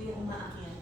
yung umaakyat.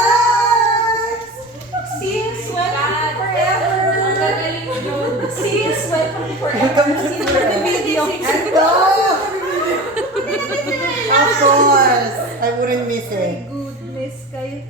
Surprise! Sis, welcome forever! Ang gagaling yun. Sis, welcome forever. Sis, video. Ito! Of course! I wouldn't miss it. Goodness, kayo.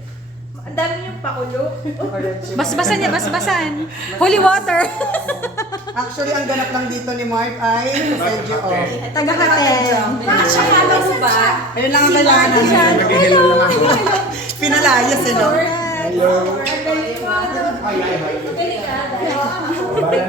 Ang dami niyong pakulo. Basbasan niya, basbasan. Holy water. Actually, ang ganap lang dito ni Mark ay Sergio O. Taga-hatel. Nakakala mo ba? Ayun lang ang kailangan namin. Nag-hello lang ako. Pinalayas, eh, no? Hello. Ang galing mo. Ay, ay, ay. Galing ka. Bahala na kayo. Mark,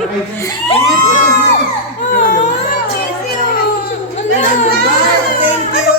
thank you!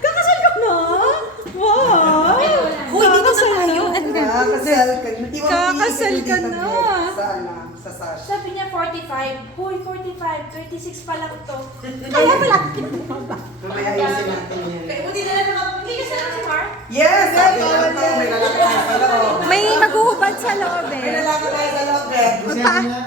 Kakasal ka na? Wow. Hoy, dito sa layo. Kakasal ka. Kakasal ka na. Sa ano? Sa Sash. Sabi niya 45. Hoy, 45. 36 pa lang to. Kaya pala. Mamaya ayusin natin yan. Buti na lang hindi ka sana si Mark? Yes! Sabi lang to. May lalaki tayo sa loob. May maghuhubad sa loob May eh. lalaki tayo sa loob eh.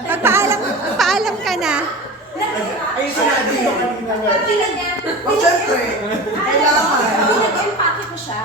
Magpaalam ka na. Ayusin natin yun. Tingnan niya. O, syempre. Kailangan. Nag-empake ko siya.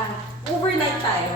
Overnight tayo.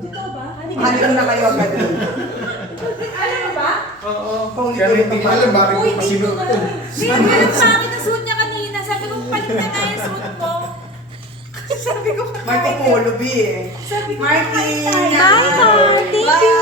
Ikaw ba? Hanin na kayo agad. Alam mo ba? Oo. Kung Kaya hindi ko alam bakit ko pasinod ko. Ang pangit ang suot niya kanina. Sabi ko, palit na nga yung suot mo. Sabi ko, Marco Polo B eh. Sabi ko, Marky! Bye, Mark. Thank you.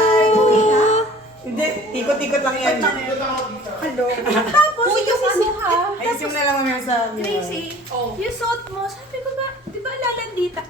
Hindi, tikot-tikot lang yan. Hello. Tapos, yung ano ha? Ayusin mo na lang mamaya sa amin. Crazy. Yung suot mo, sabi ko ba, di ba lalandita?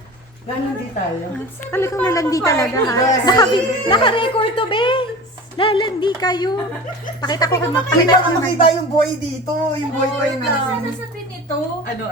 Ganon di tayo. Talagang lalandi talaga ha. Naka-record to, be. Lalandi kayo. Pakita ko kung Hindi ka makita yung boy dito. Yung boy ko yung Ano namin. sabi nito? Ano?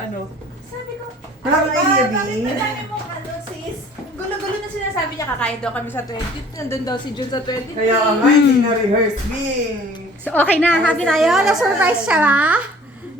Sabi ko, Wala kang idea, bakit B? ang dami mong ano, sis? Gulo-gulo na sinasabi niya, kakain daw kami sa 20. Nandun daw si Jun sa 20. Kaya nga, hindi na-rehearse, Bing. So, okay na. Happy tayo. Na-surprise siya ba?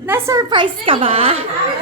Na-surprise ka ba?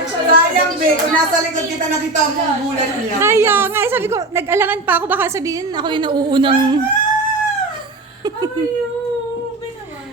Sayang, Bing. Kung nasa likod kita, nakita mo ang bulan niya. Kaya nga, sabi ko, nag-alangan pa ako. Baka sabihin, ako yung nauunang... Ayun, may naman.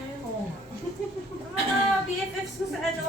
Mga BFFs ko sa ano.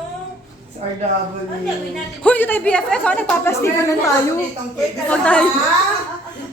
Sa RW. Ang gagawin natin. Hoy, hindi tayo BFF ha? Nagpaplastikan lang tayo. Huwag tayo.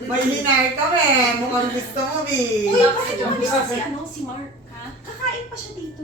May hinay kami. Mukhang gusto mo, Bing. Uy, bakit yung si ano, si Mark? Ha? Kakain pa siya dito.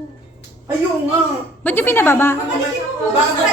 Ayun nga. Ba't yung pinababa? Bakit ba?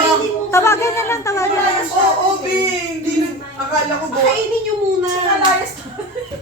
Tawagan na lang, tawagan na lang. Oo, Bing. Di na, akala ko boy. Kainin niyo muna. Sa layas to.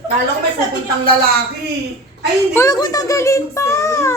Akala ko may pupuntang lalaki. Ay, hindi. Hoy, huwag mo tanggalin pa.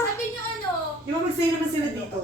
Sabi niyo ano? Di ba mag-stay naman sila dito?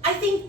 I think,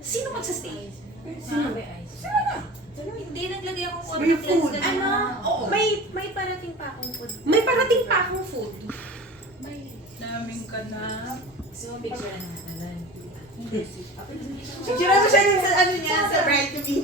sino magsastay? Sino may ice? Sino na? Hindi, naglagay akong May contact food. lens kanina. Ano? Oo. May parating pa akong food. May parating pa akong food. May daming ka na. Gusto mo picture na natin? Picture mo siya yung sa ano niya, sa bright to be.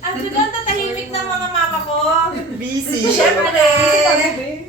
Ang ganda, tatahimik ng mga mama ko. Busy. Siyempre.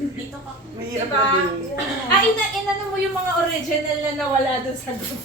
Dito ka. Mahirap Diba? na, Bing. Ah, inano mo yung mga original na nawala dun sa group.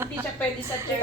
Hindi siya pwede sa church.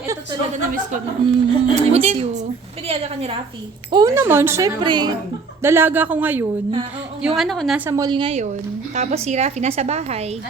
Ito talaga na-miss ko. I miss you. Piniyada ka ni Rafi. Oo naman, syempre. Dalaga ko ngayon. Oo Yung ano ko, nasa mall ngayon. Tapos si Rafi nasa bahay.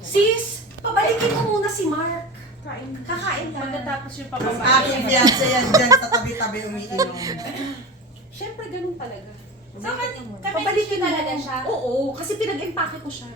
Sis, pabalikin mo muna si Mark. Kakain ka. Pagkatapos yung Ang pababa. aking fiancé yan dyan sa tabi-tabi umiinom. Siyempre, ganun talaga. So, Pabalikin mo. talaga siya. Oo, kasi pinag-empake ko siya.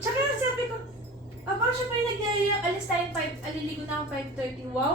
Tsaka sabi ko, parang siya pa yung alis tayong 5, aliligo na ako 5:30. Wow!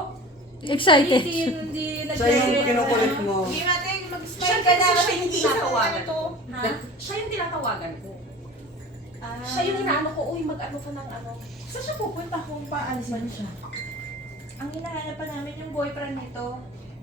Excited. Hindi Siya yung kinukulit mo. Hindi natin mag-smile Siya ka kasi na siya kasi yung hindi tinatawagan ito. Ha? Siya yung tinatawagan ko. Ah. Siya yung inaano ko, uy, mag-ano ka ng ano. Saan siya pupunta kung paalis ba siya? Ang hinahanap pa namin yung boyfriend nito.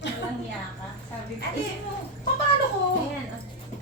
Walang hiya ka. Sabi ko. Mo, Paano ko? ayan.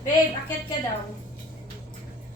Babe, akit ka daw.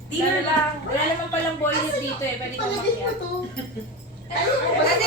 Di Wala na lang. Wala naman palang boylet dito eh. Pwede ka makiyak.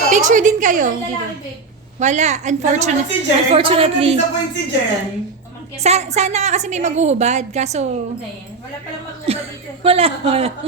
Picture din kayo. Lalaki, Dito. babe. Wala, Nalungkot si Jen. unfortunately. Paano na-disappoint si Jen? Umakyat Sana nga kasi may maghuhubad, kaso na yan. Wala palang magmumba dito eh. wala.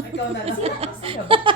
Ikaw na lang.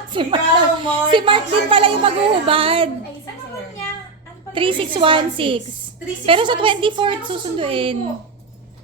Si Mark, Ikaw, Mark. si Mark din pala yung maghuhubad. Ay, saan naman niya? Ano pala? 3616. Pero sa 24th susunduin.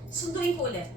Sunduin ko ulit.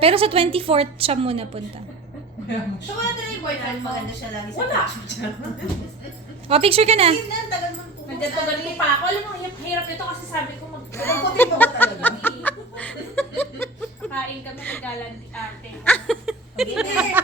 Pero sa 24th siya muna punta. So, wala talaga yung boyfriend mo? Maganda siya lagi sa Wala. O, picture ka na. Tingnan, tagal mo po. Nagdatogan ko pa ako. Alam mo, hirap ito kasi sabi ko Puti mo ba talaga? Kain kami, naggalan ate. Hindi, guys,